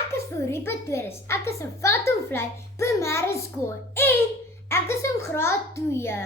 Ek is Fourie Pretorius. Ek is 'n Vatomvlei primêre skool en ek is in graad 2.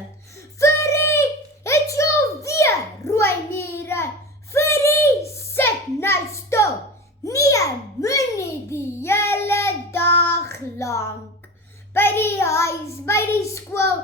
Fourie, het jy alweer rooi mure? Fourie, sit nou stil. Nee, moenie die hele dag lank. By die huis, by die skool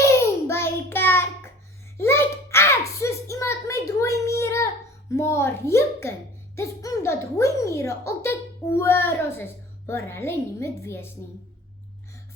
en by die kerk. Lyk ek soos iemand met rooi mure, maar reken, dis omdat rooi mure altyd oral is waar hulle nie moet wees nie.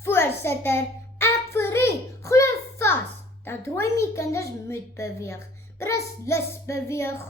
Voorsitter, ek Fourie glo vas dat rooi mure kinders moet beweeg, beslis beweeg.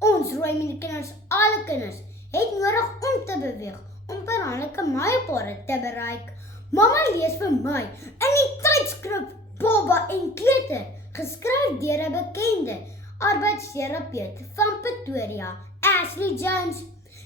Ons rooi mure kinders, alle kinders, het nodig om te beweeg, om belangrike mylpale te bereik. Mamma lees vir my in die tydskrif Baba en Kleuter, geskryf deur 'n bekende arbeidsterapeut van Pretoria, Ashley Jones.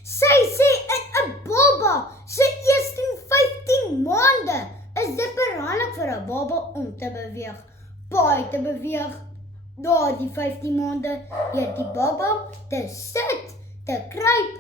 Sy sê in 'n baba se eerste 15 maande is dit belangrik vir 'n baba om te beweeg, baie te beweeg. Daardie 15 maande leer die baba te sit, te kruip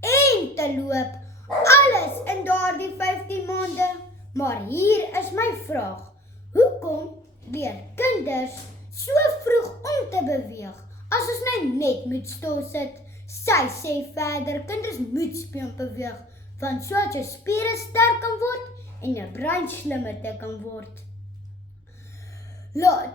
en te loop. Alles in daardie 15 maande. Maar hier is my vraag. Hoekom leer kinders so vroeg om te beweeg as ons nou net moet stil sit? Sy sê verder, kinders moet speel en beweeg, want sodat jou spiere sterk kan word en jou brein slimmer te kan word.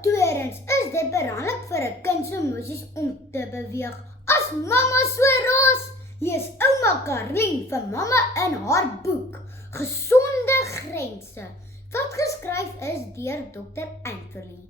Tweedens is dit belangrik vir 'n kind se emosies om te beweeg. As mamma so raas, lees ouma Karin vir mamma in haar boek Gesonde Grense, wat geskryf is deur Dr. Anthony.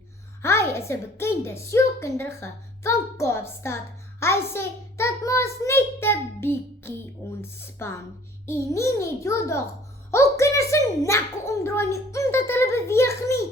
Hy is 'n bekende sielkundige van Kaapstad. Hy sê dat mens net 'n bietjie ontspan en nie net jou dag al kinders se nekke omdraai nie omdat hulle beweeg nie.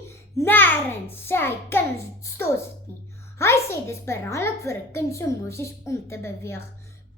Nêrens sê hy kinders stil sit nie. Hy sê dis belangrik vir 'n kind se emosies om te beweeg,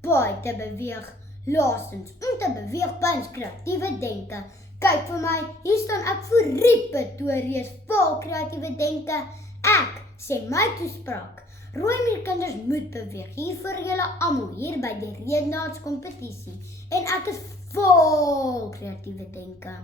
baie te beweeg. Laastens, om te beweeg by ons kreatiewe denke. Kyk vir my, hier staan ek Fourie Pretorius, vol kreatiewe denke. Ek sê my toespraak. Rooi mure kinders moet beweeg, hier vir julle almal, hier by die redenaarskompetisie. En ek is vol kreatiewe denke.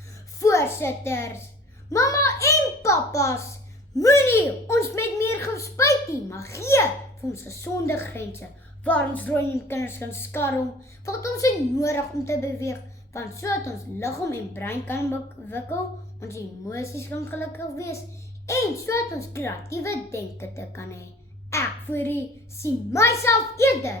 Voorsitters, mamma en papas, moenie ons met meer gespyt nie, maar gee vir ons gesonde grense, waar ons rooi mure kinders kan skarrel, wat ons het nodig om te beweeg, want sodat ons liggaam en brein kan ontwikkel, ons emosies kan gelukkig wees, en sodat ons kreatiewe denke te kan hê. Ek Fourie sien myself eerder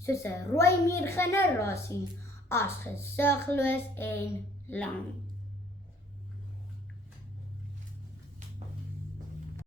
soos 'n rooi mure generasie as gesigloos en lang.